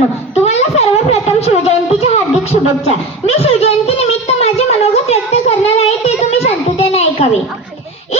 मित्रांनो, तुम्हाला सर्वप्रथम शिवजयंतीच्या हार्दिक शुभेच्छा. मी शिवजयंती निमित्त माझे मनोगत व्यक्त करणार आहे, ते तुम्ही शांततेने ऐकावे.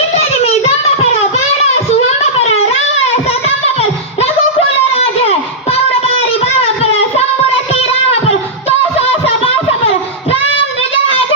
इंद्रजिमी जंबपरा बाणा सुवंबपरा रावण सदंबपर रघुकुल राज पौरबारी बाहपर संपुरती राहपर तो सहसा बासपर राम द्विजराज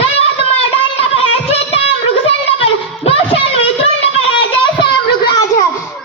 दैवतमा दंडपर चिता मृगसंडपर भूषण वितृंडपर जैसा मृगराज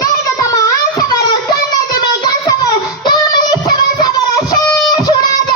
तेजतमा आंसपर कन्नजिमी कंसपर तोमलिच्छ वंसपर शेषुराज.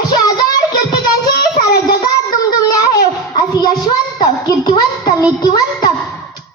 अशी आजाड कीर्ती ज्यांची साऱ्या जगात दुमदुमली आहे, अशी यशवंत कीर्तिवंत नीतिवंत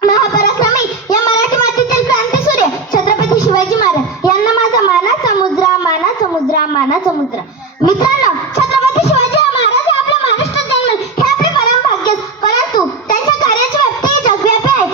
महापराक्रमी या मराठी मातीतील क्रांतीसूर्य छत्रपती शिवाजी महाराज यांना माझा मानाचा मुजरा मानाचा मुजरा मानाचा मुजरा. मित्रांनो, छत्रपती शिवाजी महाराज हे आपल्या महाराष्ट्रात जन्मले हे आपले परम भाग्य, परंतु त्यांच्या कार्याची व्याप्ती जगव्यापी आहे.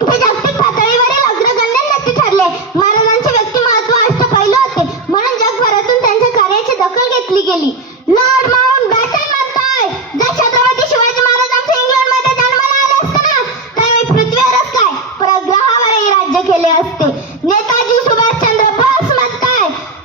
ते जागतिक पातळीवरील अग्रगण्य नेते ठरले. महाराजांचे व्यक्तिमत्व अष्टपैलू होते, म्हणून जगभरातून त्यांच्या कार्याची दखल घेतली गेली. लॉर्ड माउंट बॅटन म्हणतोय, जर छत्रपती शिवाजी महाराज आमच्या इंग्लंडमध्ये जन्माला आले असते ना, तर मी पृथ्वीवरच काय परग्रहावरही राज्य केले असते. नेताजी सुभाषचंद्र बोस म्हणताय,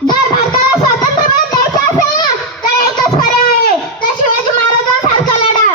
जर भारताला स्वातंत्र्य मिळवून द्यायचे असेल ना, तर एकच पर्याय आहे, तर शिवाजी महाराजांसारखा लढा.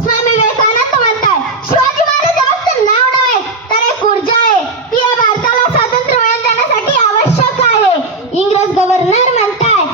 स्वामी विवेकानंद म्हणताय, शिवाजी महाराज हे फक्त नाव नव्हे तर एक ऊर्जा आहे, ती या भारताला स्वातंत्र्य मिळवून देण्यासाठी आवश्यक आहे. इंग्रज गव्हर्नर म्हणताय,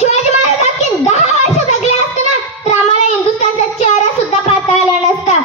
शिवाजी महाराज आणखी 10 वर्ष जगले असते ना, तर आम्हाला हिंदुस्थानचा चेहरा सुद्धा पाहता आला नसता.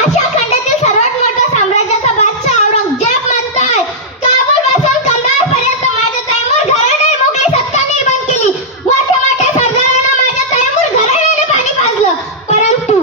आशिया खंडातील सर्वात मोठा साम्राज्याचा बादशाह औरंगजेब म्हणताय, काबूल पासून कंदार पर्यंत माझ्या तैमूर घराण्याने मोगली सत्ता निर्माण केली. मोठ्या मोठ्या सरदारांना माझ्या तैमूर घराण्याने पाणी पाजलं, परंतु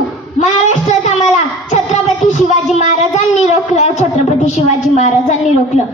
महाराष्ट्रात आम्हाला छत्रपती शिवाजी महाराजांनी रोखलं. छत्रपती शिवाजी महाराजांनी रोखलं.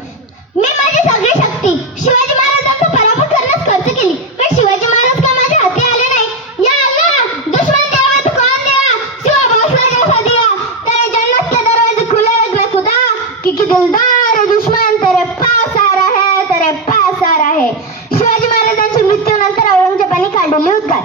मी माझी सगळी शक्ती शिवाजी महाराजांचा पराभव करण्यास खर्च केली, पण शिवाजी महाराज का माझ्या हाती आले नाही. या अल्लाह, दुश्मन दिया तो कौन दिया, शिवा भोसले जैसा दिया, तेरे जन्नत के दरवाजे खुले रखना खुदा, क्योंकि दिलदार दुश्मन तेरे पास आ रहा है, तेरे पास आ रहा है. शिवाजी महाराजांच्या मृत्यूनंतर औरंगजेबाने काढलेले उद्गार.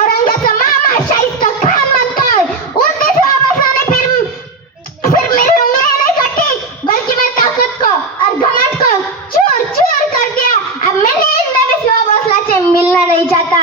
औरंगजेबाचा मामा शाहिस्ता खान म्हणतोय, उस दिन वापस आने फिर मेरी उंगलियां नहीं कटी, बल्कि मैं ताकत को और घमंड को चूर चूर कर दिया. अब मैं इनमें भी शिवा भोसला से मिलना नहीं चाहता.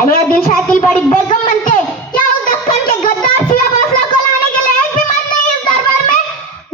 आणि दिलशातील बड़ी बेगम म्हणते, क्या उस दक्कन के गद्दार शिवा भोसला को लाने के लिए एक भी मर्द नहीं इस दरबार में,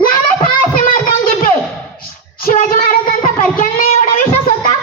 लानत है ऐसे मर्दांगी पे. शिवाजी महाराजांचा परक्यांना एवढा विश्वास होता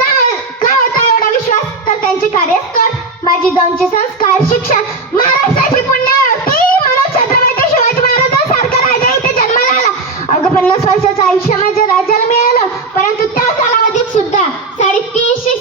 का होता एवढा विश्वास, तर त्यांचे कार्यस्तर माझी जाऊनचे संस्कार शिक्षण महाराष्ट्राची पुण्य होती, म्हणून छत्रपती शिवाजी महाराजांसारखा राजा इथे जन्माला आला. अगं 50 वर्षाचं आयुष्य माझ्या राज्याला मिळालं, परंतु त्या कालावधीत सुद्धा 350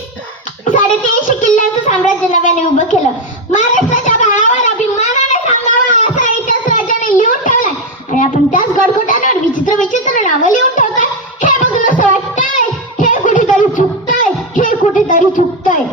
किल्ल्यांचं साम्राज्य नव्याने उभं केलं. महाराष्ट्राच्या भावावर अभिमानाने सांगावा असा इतिहास राज्याने लिहून ठेवलाय, आणि आपण त्याच गडकोटांवर विचित्र विचित्र नावं लिहून ठेवतोय. हे बघून असं वाटतंय हे कुठेतरी चुकतंय, हे कुठेतरी चुकतंय.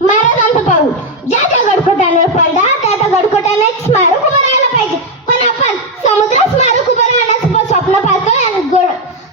महाराजांचं पाऊल ज्या ज्या गडकोटांवर पडला त्या त्या गडकोटांना एक स्मारक उभं राहायला पाहिजे, पण आपण समुद्र स्मारक उभं राहण्याचं स्वप्न पाहतोय आणि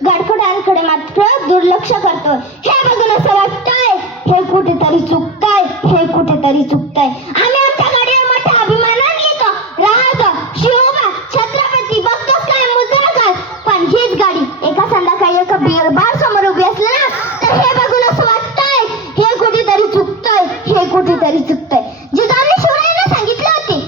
गडकोटांकडे मात्र दुर्लक्ष करतोय. हे बघून असं वाटतंय हे कुठेतरी चुकतंय, हे कुठेतरी चुकतंय. आम्ही आमच्या गाडीवर मोठ्या अभिमानाने येतो, राहतो शिवबा छत्रपती बघतोस काय मुजरा काय, पण हीच गाडी एका संध्याकाळी एका बिअर बार समोर उभी असली ना, तर हे बघून असं वाटतंय हे कुठेतरी चुकतंय, हे कुठेतरी चुकतंय. जिजाऊंनी शिवरायांना सांगितले होते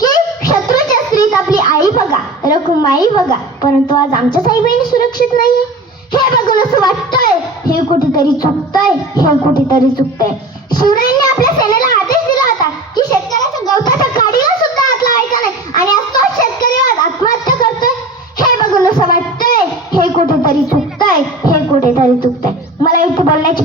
की शत्रूच्या स्त्रीत आपली आई बघा, रखुमाई बघा, परंतु आज आमच्या आई बहिणी सुरक्षित नाहीये. हे बघून असं वाटतंय हे कुठेतरी चुकतंय, हे कुठेतरी चुकतंय. शिवरायांनी आपल्या सेनेला आदेश दिला होता की शेतकऱ्याच्या गवताच्या काडीला सुद्धा हात लावायचा नाही, आणि आज तो शेतकरी आज आत्महत्या करतोय. हे बघून असं वाटतंय हे कुठेतरी चुकतंय, हे कुठेतरी चुकतंय. मला इथे बोलण्याची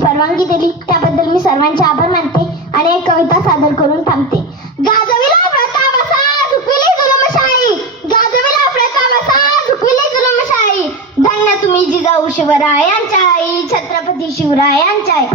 परवानगी दिली त्याबद्दल मी सर्वांचे आभार मानते आणि एक कविता सादर करून थांबते. गाजविला प्रताप असा झुकविली जुलमशाही, गाजविला प्रताप असा झुकविली जुलमशाही, धन्य तुम्ही जिजाऊ शिवरायांच्या आई, छत्रपती शिवरायांच्या आई.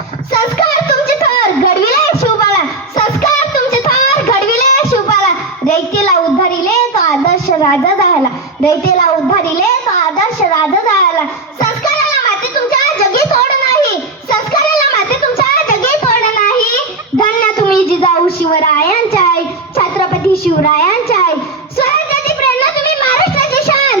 संस्कार तुमचे थर घडविले शिवबाला, संस्कार तुमचे थर घडविले शिवबाला, रयतेला उद्धारिले तो आदर्श राजा जायला, रयतेला उद्धारिले तो आदर्श राजा जायला. संस्काराला माते तुमच्या जगी तोड नाही, संस्काराला माते तुमच्या जगी तोड नाही, धन्य तुम्ही जिजाऊ शिवरायांच्या आई, छत्रपती शिवरायांच्या आई. स्वराज्याची प्रेरणा तुम्ही महाराष्ट्राची शान,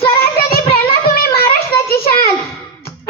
स्वराज्याची प्रेरणा तुम्ही महाराष्ट्राची शान,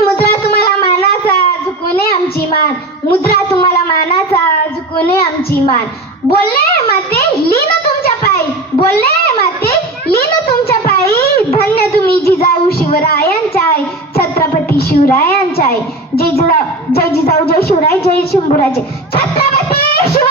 मुद्रा तुम्हाला मानाचा झुकवणे आमची मान, मुद्रा तुम्हाला मानाचा झुकू नये आमची मान. बोलले माते लीन तुमच्या पायी, बोलले माते लीन तुमच्या पायी. धन्य तुम्ही जिजाऊ शिवरायांच्या आई, छत्रपती शिवरायांच्या आई. जय जिजाऊ जय शिवराय जय शंभूराजे. छत्रपती शिवराय.